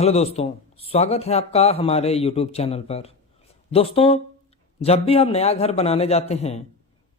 Hello दोस्तों, स्वागत है आपका हमारे YouTube चैनल पर। दोस्तों, जब भी हम नया घर बनाने जाते हैं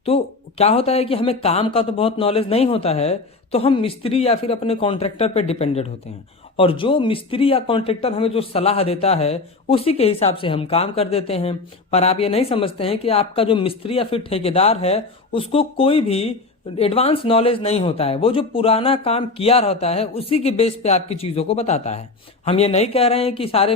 तो क्या होता है कि हमें काम का तो बहुत नॉलेज नहीं होता है, तो हम मिस्त्री या फिर अपने कॉन्ट्रैक्टर पे डिपेंडेंट होते हैं। और जो मिस्त्री या कॉन्ट्रैक्टर हमें जो सलाह देता है उसी के हिसाब से हम काम कर देते हैं। पर आप ये नहीं समझते हैं कि आपका जो मिस्त्री या फिर ठेकेदार है उसको कोई भी एडवांस नॉलेज नहीं होता है। वो जो पुराना काम किया रहता है उसी के बेस पे आपकी चीज़ों को बताता है। हम ये नहीं कह रहे हैं कि सारे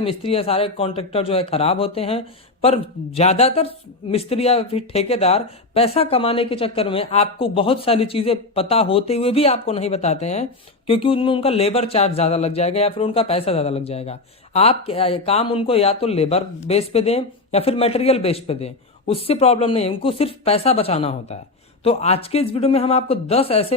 मिस्त्री या सारे कॉन्ट्रैक्टर जो है खराब होते हैं, पर ज़्यादातर मिस्त्री या फिर ठेकेदार पैसा कमाने के चक्कर में आपको बहुत सारी चीज़ें पता होते हुए भी आपको नहीं बताते हैं, क्योंकि उनमें उनका लेबर चार्ज ज़्यादा लग जाएगा या फिर उनका पैसा ज़्यादा लग जाएगा। आप काम उनको या तो लेबर बेस पे दें या फिर मटेरियल बेस पे दें, उससे प्रॉब्लम नहीं है, उनको सिर्फ पैसा बचाना होता है। तो आज के इस वीडियो में हम आपको 10 ऐसे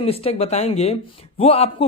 मिस्टेक बताएंगे। वो आपको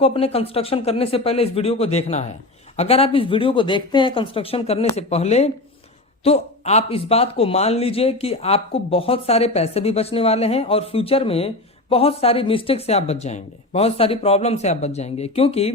अपने कंस्ट्रक्शन करने से पहले इस वीडियो को देखना है। अगर आप इस वीडियो को देखते हैं कंस्ट्रक्शन करने से पहले, तो आप इस बात को मान लीजिए कि आपको बहुत सारे पैसे भी बचने वाले हैं और फ्यूचर में बहुत सारी मिस्टेक से आप बच जाएंगे, बहुत सारी प्रॉब्लम से आप बच जाएंगे। क्योंकि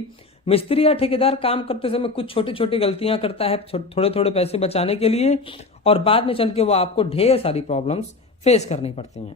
मिस्त्री या ठेकेदार काम करते समय कुछ छोटी छोटी गलतियां करता है थोड़े थोड़े पैसे बचाने के लिए, और बाद में चल के वो आपको ढेर सारी प्रॉब्लम्स फेस करनी पड़ती हैं।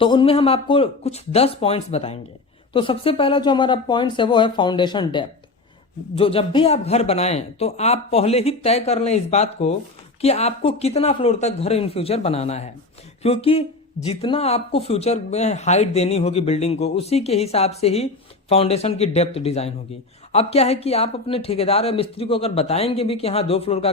तो उनमें हम आपको कुछ 10 पॉइंट्स बताएंगे। तो सबसे पहला जो हमारा पॉइंट्स है वो है फाउंडेशन डेप्थ। जो जब भी आप घर बनाएं तो आप पहले ही तय कर लें इस बात को कि आपको कितना फ्लोर तक घर इन फ्यूचर बनाना है, क्योंकि जितना आपको फ्यूचर में हाइट देनी होगी बिल्डिंग को, उसी के हिसाब से ही फाउंडेशन की डेप्थ डिजाइन होगी। अब क्या है कि आप अपने ठेकेदार या मिस्त्री को अगर बताएंगे भी कि हाँ 2 फ्लोर का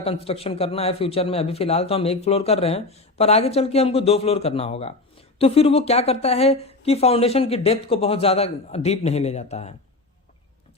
कंस्ट्रक्शन करना है फ्यूचर में, अभी फिलहाल तो हम 1 फ्लोर कर रहे हैं पर आगे चल के हमको 2 फ्लोर करना होगा, तो फिर वो क्या करता है कि फाउंडेशन की डेप्थ को बहुत ज़्यादा डीप नहीं ले जाता है।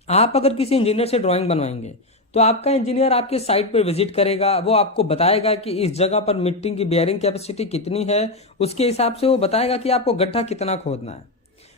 आप अगर किसी इंजीनियर से ड्राइंग बनवाएंगे तो आपका इंजीनियर आपके साइट पर विजिट करेगा, वो आपको बताएगा कि इस जगह पर मिट्टी की बेयरिंग कैपेसिटी कितनी है, उसके हिसाब से वो बताएगा कि आपको गड्ढा कितना खोदना है।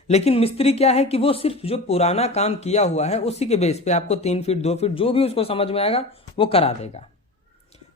लेकिन मिस्त्री क्या है कि वो सिर्फ जो पुराना काम किया हुआ है उसी के बेस पे आपको 3 फीट 2 फीट जो भी उसको समझ में आएगा वो करा देगा।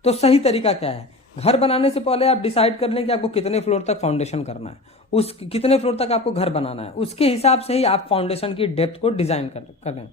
तो सही तरीका क्या है? घर बनाने से पहले आप डिसाइड कर लें कि आपको कितने फ्लोर तक फाउंडेशन करना है, उस कितने फ्लोर तक आपको घर बनाना है, उसके हिसाब से ही आप फाउंडेशन की डेप्थ को डिजाइन करें।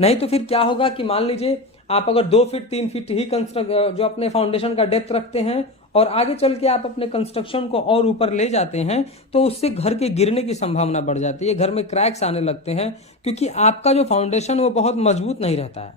नहीं तो फिर क्या होगा कि मान लीजिए आप अगर 2 फीट 3 फीट ही जो अपने फाउंडेशन का डेप्थ रखते हैं और आगे चल के आप अपने कंस्ट्रक्शन को और ऊपर ले जाते हैं, तो उससे घर के गिरने की संभावना बढ़ जाती है, घर में क्रैक्स आने लगते हैं, क्योंकि आपका जो फाउंडेशन वो बहुत मजबूत नहीं रहता है।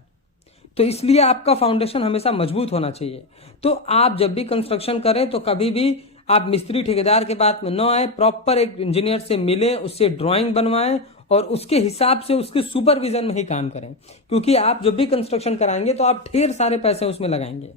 तो इसलिए आपका फाउंडेशन हमेशा मजबूत होना चाहिए। तो आप जब भी कंस्ट्रक्शन करें तो कभी भी आप मिस्त्री ठेकेदार के बात में न आए, प्रॉपर एक इंजीनियर से मिलें, उससे ड्राइंग बनवाएं और उसके हिसाब से उसके सुपरविजन में ही काम करें। क्योंकि आप जब भी कंस्ट्रक्शन कराएंगे तो आप ढेर सारे पैसे उसमें लगाएंगे,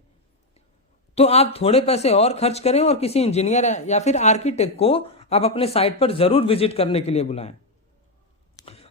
तो आप थोड़े पैसे और खर्च करें और किसी इंजीनियर या फिर आर्किटेक्ट को आप अपने साइट पर जरूर विजिट करने के लिए बुलाएं।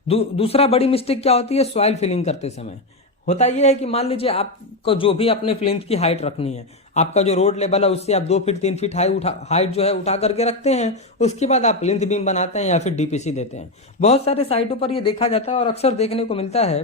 दूसरा बड़ी मिस्टेक क्या होती है? सॉइल फिलिंग करते समय होता यह है कि मान लीजिए आपको जो भी अपने प्लिंथ की हाइट रखनी है, आपका जो रोड लेवल है उससे आप 2 फीट 3 फीट हाइट जो है उठा करके रखते हैं, उसके बाद आप प्लिंथ बीम बनाते हैं या फिर डीपीसी देते हैं। बहुत सारे साइटों पर यह देखा जाता है और अक्सर देखने को मिलता है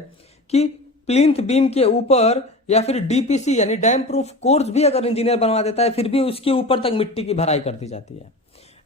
कि प्लिंथ बीम के ऊपर या फिर डीपीसी यानी डैम प्रूफ कोर्स भी अगर इंजीनियर बनवा देता है, फिर भी उसके ऊपर तक मिट्टी की भराई कर दी जाती है।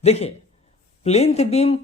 देखिए, प्लिंथ बीम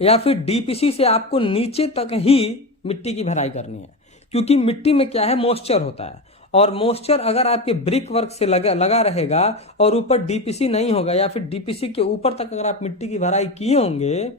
या फिर डीपीसी से आपको नीचे तक ही मिट्टी की भराई करनी है, क्योंकि मिट्टी में क्या है, मॉइस्चर होता है, और मॉइस्चर अगर आपके ब्रिक वर्क से लगा रहेगा और ऊपर डीपीसी नहीं होगा या फिर डीपीसी के ऊपर तक अगर आप मिट्टी की भराई किए होंगे,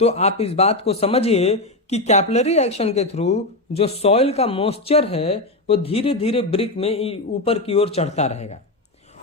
तो आप इस बात को समझिए कि कैपिलरी एक्शन के थ्रू जो सॉइल का मॉइस्चर है वो धीरे धीरे ब्रिक में ऊपर की ओर चढ़ता रहेगा,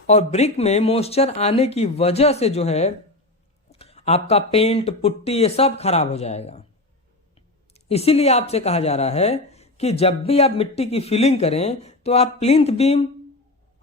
और ब्रिक में मॉइस्चर आने की वजह से जो है आपका पेंट पुट्टी ये सब खराब हो जाएगा। इसीलिए आपसे कहा जा रहा है कि जब भी आप मिट्टी की फिलिंग करें तो आप प्लिंथ बीम,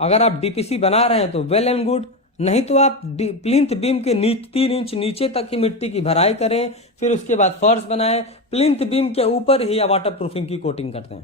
अगर आप डीपीसी बना रहे हैं तो वेल एंड गुड, नहीं तो आप प्लिंथ बीम के 3 इंच नीचे तक ही मिट्टी की भराई करें, फिर उसके बाद फर्श बनाएं, प्लिंथ बीम के ऊपर ही वाटर प्रूफिंग की कोटिंग कर दें,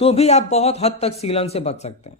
तो भी आप बहुत हद तक सीलन से बच सकते हैं।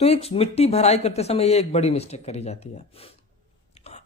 तो एक मिट्टी भराई करते समय ये एक बड़ी मिस्टेक करी जाती है।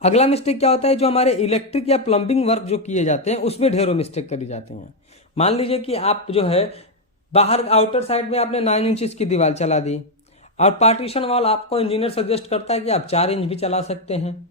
अगला मिस्टेक क्या होता है? जो हमारे इलेक्ट्रिक या प्लम्बिंग वर्क जो किए जाते हैं उसमें ढेरों मिस्टेक करी जाती हैं। मान लीजिए कि आप जो है बाहर आउटर साइड में आपने 9 इंचेस की दीवार चला दी, और पार्टीशन वॉल आपको इंजीनियर सजेस्ट करता है कि आप 4 इंच भी चला सकते हैं,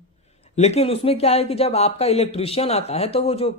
लेकिन उसमें क्या है कि जब आपका इलेक्ट्रिशियन आता है तो वो जो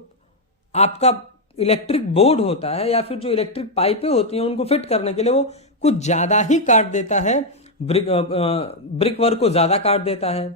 आपका इलेक्ट्रिक बोर्ड होता है या फिर जो इलेक्ट्रिक पाइपें होती हैं उनको फिट करने के लिए वो कुछ ज़्यादा ही काट देता है, ब्रिक वर्क को ज़्यादा काट देता है,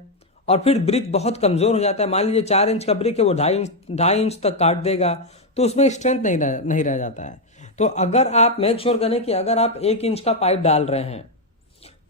और फिर ब्रिक बहुत कमज़ोर हो जाता है। मान लीजिए 4 इंच का ब्रिक है, वो 2.5 इंच तक काट देगा, तो उसमें स्ट्रेंथ नहीं रह जाता है। तो अगर आप मेक श्योर करें कि अगर आप 1 इंच का पाइप डाल रहे हैं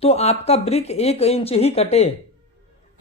तो आपका ब्रिक 1 इंच ही कटे।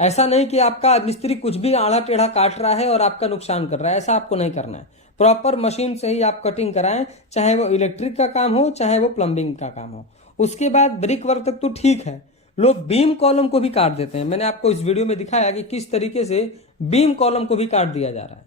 ऐसा नहीं कि आपका मिस्त्री कुछ भी आड़ा टेढ़ा काट रहा है और आपका नुकसान कर रहा है, ऐसा आपको नहीं करना है। प्रॉपर मशीन से ही आप कटिंग कराएं, चाहे वो इलेक्ट्रिक का काम हो चाहे वो प्लम्बिंग का काम हो। उसके बाद ब्रिक वर्क तक तो ठीक है, लोग बीम कॉलम को भी काट देते हैं। मैंने आपको इस वीडियो में दिखाया कि किस तरीके से बीम कॉलम को भी काट दिया जा रहा है,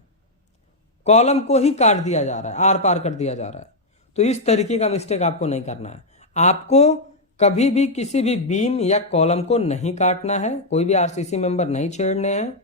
कॉलम को ही काट दिया जा रहा है, आर पार कर दिया जा रहा है। तो इस तरीके का मिस्टेक आपको नहीं करना है। आपको कभी भी किसी भी बीम या कॉलम को नहीं काटना है, कोई भी आरसीसी मेंबर नहीं छेड़ने हैं।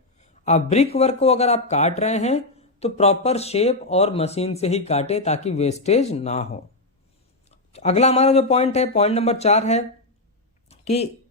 अब ब्रिक वर्क को अगर आप काट रहे हैं तो प्रॉपर शेप और मशीन से ही काटे ताकि वेस्टेज ना हो। अगला हमारा जो पॉइंट है, पॉइंट नंबर 4 है कि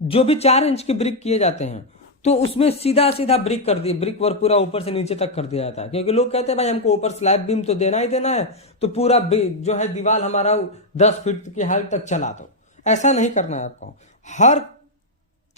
जो भी 4 इंच के ब्रिक किए जाते हैं तो उसमें सीधा सीधा ब्रिक कर दिए, ब्रिक वर्क पूरा ऊपर से नीचे तक कर दिया जाता है। क्योंकि लोग कहते हैं भाई हमको ऊपर स्लैब बीम तो देना ही देना है, तो पूरा जो है दीवार हमारा 10 फीट की हाइट तक चला दो। ऐसा नहीं करना है आपको। हर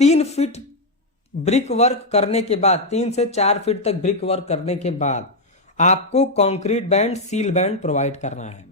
3 फीट ब्रिक वर्क करने के बाद, 3 से 4 फीट तक ब्रिक वर्क करने के बाद आपको concrete band, seal band provide करना है।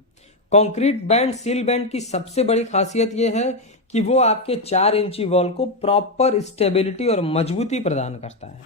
कंक्रीट बैंड, सील बैंड की सबसे बड़ी खासियत यह है कि वो आपके 4 इंची वॉल को प्रॉपर स्टेबिलिटी और मजबूती प्रदान करता है।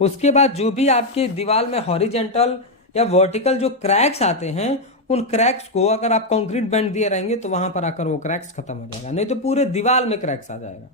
उसके बाद जो भी आपके दीवार में हॉरिजेंटल या वर्टिकल जो क्रैक्स आते हैं, उन क्रैक्स को अगर आप कंक्रीट बैंड दिए रहेंगे तो वहां पर आकर वो क्रैक्स खत्म हो जाएगा, नहीं तो पूरे दीवार में क्रैक्स आ जाएगा।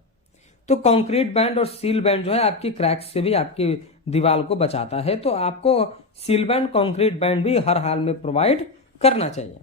तो कंक्रीट बैंड और सील बैंड जो है आपकी क्रैक्स से भी आपकी दीवार को बचाता है। तो आपको सील बैंड, कंक्रीट बैंड भी हर हाल में प्रोवाइड करना चाहिए।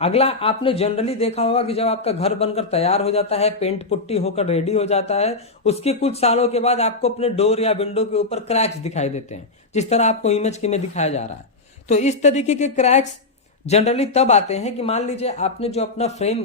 अगला, आपने जनरली देखा होगा कि जब आपका घर बनकर तैयार हो जाता है, पेंट पुट्टी होकर रेडी हो जाता है, उसके कुछ सालों के बाद आपको अपने डोर या विंडो के ऊपर क्रैक्स दिखाई देते हैं, जिस तरह आपको इमेज में दिखाया जा रहा है। तो इस तरीके के क्रैक्स जनरली तब आते हैं कि मान लीजिए आपने जो अपना फ्रेम,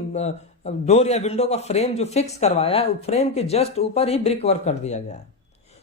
डोर या विंडो का फ्रेम जो फिक्स करवाया है, फ्रेम के जस्ट ऊपर ही ब्रिक वर्क कर दिया गया है।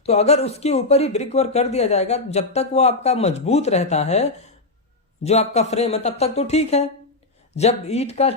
तो अगर उसके ऊपर ही ब्रिक वर्क कर दिया जाएगा, जब तक वो आपका मजबूत रहता है जो आपका फ्रेम है, तब तक तो ठीक है। जब ईंट का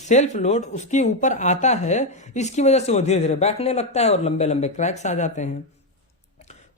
सेल्फ लोड उसके ऊपर आता है, इसकी वजह से वो धीरे धीरे बैठने लगता है और लंबे लंबे क्रैक्स आ जाते हैं।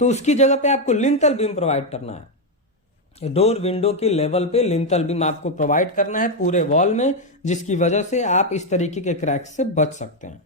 तो उसकी जगह पे आपको लिंटल बीम प्रोवाइड करना है। डोर विंडो के लेवल पे लिंटल बीम आपको प्रोवाइड करना है पूरे वॉल में, जिसकी वजह से आप इस तरीके के क्रैक्स से बच सकते हैं।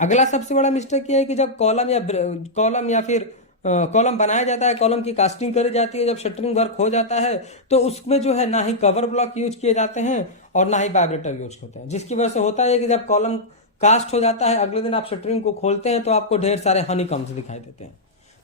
अगला सबसे बड़ा मिस्टेक यह है कि जब कॉलम या फिर कॉलम बनाया जाता है, कॉलम की कास्टिंग करी जाती है, जब शटरिंग वर्क हो जाता है तो उसमें जो है ना ही कवर ब्लॉक यूज किए जाते हैं और ना ही वाइब्रेटर यूज होते हैं, जिसकी वजह से होता है कि जब कॉलम कास्ट हो जाता है, अगले दिन आप शटरिंग को खोलते हैं तो आपको ढेर सारे हनीकॉम्स दिखाई देते हैं।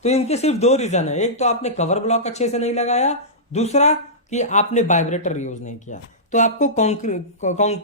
तो इनके सिर्फ 2 रीजन है, एक तो आपने कवर ब्लॉक अच्छे से नहीं लगाया, दूसरा कि आपने वाइब्रेटर यूज नहीं किया। तो आपको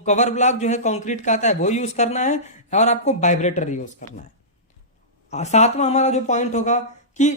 कवर ब्लॉक जो है कंक्रीट का आता है वो यूज करना है और आपको वाइब्रेटर यूज करना है। 7वां हमारा जो पॉइंट होगा कि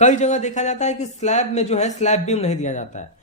कई जगह देखा जाता है कि स्लैब में जो है स्लैब बीम नहीं दिया जाता है।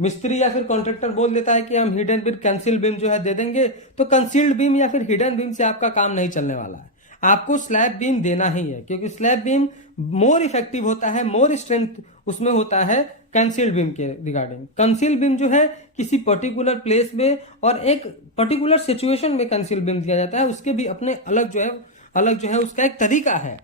मिस्त्री या फिर कॉन्ट्रैक्टर बोल देता है कि हम हिडन बीम, कंसील्ड बीम जो है दे देंगे, तो कंसील्ड बीम या फिर हिडन बीम से आपका काम नहीं चलने वाला है। आपको स्लैब बीम देना ही है, क्योंकि स्लैब बीम मोर इफेक्टिव होता है, मोर स्ट्रेंथ उसमें होता है कंसील्ड बीम के रिगार्डिंग। कंसील्ड बीम जो है किसी पर्टिकुलर प्लेस में और एक पर्टिकुलर सिचुएशन में कंसील्ड बीम दिया जाता है, उसके भी अपने अलग जो है उसका एक तरीका है,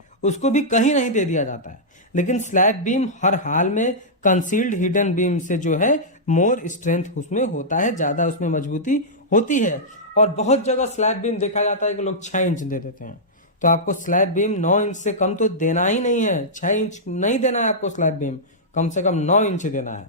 उसको भी कहीं नहीं दे दिया जाता है। लेकिन स्लैब बीम हर हाल में कंसील्ड हिडन बीम से जो है मोर स्ट्रेंथ उसमें होता है, ज्यादा उसमें मजबूती होती है। और बहुत जगह स्लैब बीम देखा जाता है कि लोग 6 इंच दे देते हैं, तो आपको स्लैब बीम 9 इंच से कम तो देना ही नहीं है, 6 इंच नहीं देना है आपको स्लैब बीम, कम से कम 9 इंच देना है।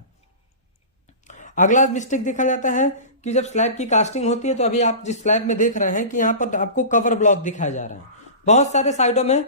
अगला मिस्टेक देखा जाता है कि जब स्लैब की कास्टिंग होती है, तो अभी आप जिस स्लैब में देख रहे हैं कि यहाँ पर आपको कवर ब्लॉक दिखाया जा रहा है, बहुत सारे साइडों में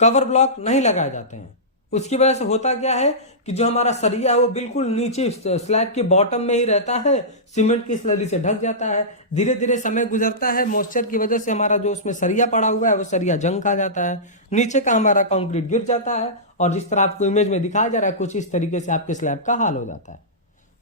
कवर ब्लॉक नहीं लगाए जाते हैं। उसकी वजह से होता क्या है कि जो हमारा सरिया है वो बिल्कुल नीचे स्लैब के बॉटम में ही रहता है, सीमेंट की स्लरी से ढक जाता है। धीरे धीरे समय गुजरता है, मॉइस्चर की वजह से हमारा जो उसमें सरिया पड़ा हुआ है वो सरिया जंग खा जाता है, नीचे का हमारा कंक्रीट गिर जाता है और जिस तरह आपको इमेज में दिखाया जा रहा है कुछ इस तरीके से आपके स्लैब का हाल हो जाता है।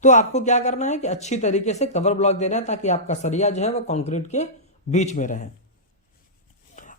तो आपको क्या करना है कि अच्छी तरीके से कवर ब्लॉक देना है ताकि आपका सरिया जो है वो कंक्रीट के बीच में रहे।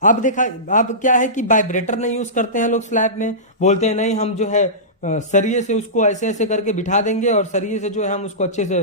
अब क्या है कि वाइब्रेटर नहीं यूज करते हैं लोग स्लैब में, बोलते हैं नहीं हम जो है सरिये से उसको ऐसे ऐसे करके बिठा देंगे और सरिये से जो है हम उसको अच्छे से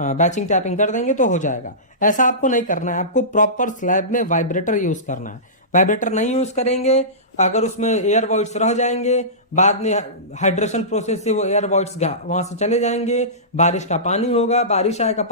बैचिंग टैपिंग कर देंगे तो हो जाएगा। ऐसा आपको नहीं करना है, आपको प्रॉपर स्लैब में वाइब्रेटर यूज करना है। वाइब्रेटर नहीं यूज करेंगे, अगर उसमें एयर वॉइड्स रह जाएंगे, बाद में हाइड्रेशन प्रोसेस से वो एयर वॉइड्स वहां से चले जाएंगे, बारिश का पानी होगा, बारिश आएगा,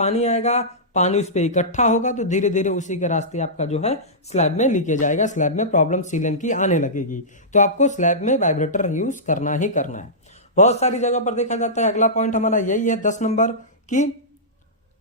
पानी उस पर इकट्ठा होगा तो धीरे धीरे उसी के रास्ते आपका जो है स्लैब में लीकेज आएगा, स्लैब में प्रॉब्लम सीलन की आने लगेगी। तो आपको स्लैब में वाइब्रेटर यूज करना ही करना है। बहुत सारी जगह पर देखा जाता है, अगला पॉइंट हमारा यही है 10 नंबर की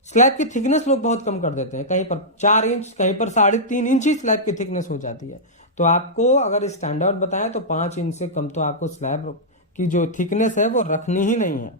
स्लैब की थिकनेस लोग बहुत कम कर देते हैं, कहीं पर 4 इंच, कहीं पर 3.5 इंच ही स्लैब की थिकनेस हो जाती है। तो आपको अगर स्टैंडर्ड बताएं तो 5 इंच से कम तो आपको स्लैब की जो थिकनेस है वो रखनी ही नहीं है।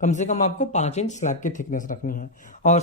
कम से कम आपको 5 इंच स्लैब की थिकनेस रखनी है। और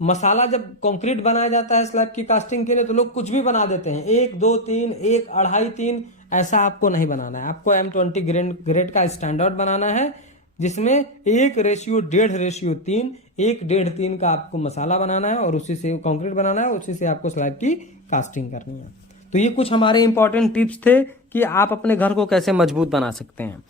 मसाला जब कंक्रीट बनाया जाता है स्लैब की कास्टिंग के लिए तो लोग कुछ भी बना देते हैं, 1, 2, 3, 1, 2.5, 3, ऐसा आपको नहीं बनाना है। आपको M20 ग्रेड का स्टैंडर्ड बनाना है, जिसमें 1:1.5:3, 1:3 का आपको मसाला बनाना है और उसी से कंक्रीट बनाना है, उसी से आपको स्लैब की कास्टिंग करनी है। तो ये कुछ हमारे इंपॉर्टेंट टिप्स थे कि आप अपने घर को कैसे मजबूत बना सकते हैं।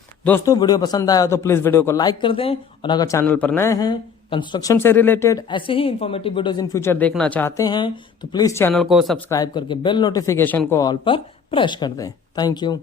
दोस्तों वीडियो पसंद आया तो प्लीज वीडियो को लाइक कर दें, और अगर चैनल पर नए हैं, कंस्ट्रक्शन से रिलेटेड ऐसे ही इंफॉर्मेटिव वीडियोस इन फ्यूचर देखना चाहते हैं तो प्लीज चैनल को सब्सक्राइब करके बेल नोटिफिकेशन को ऑल पर प्रेस कर दें। Thank you.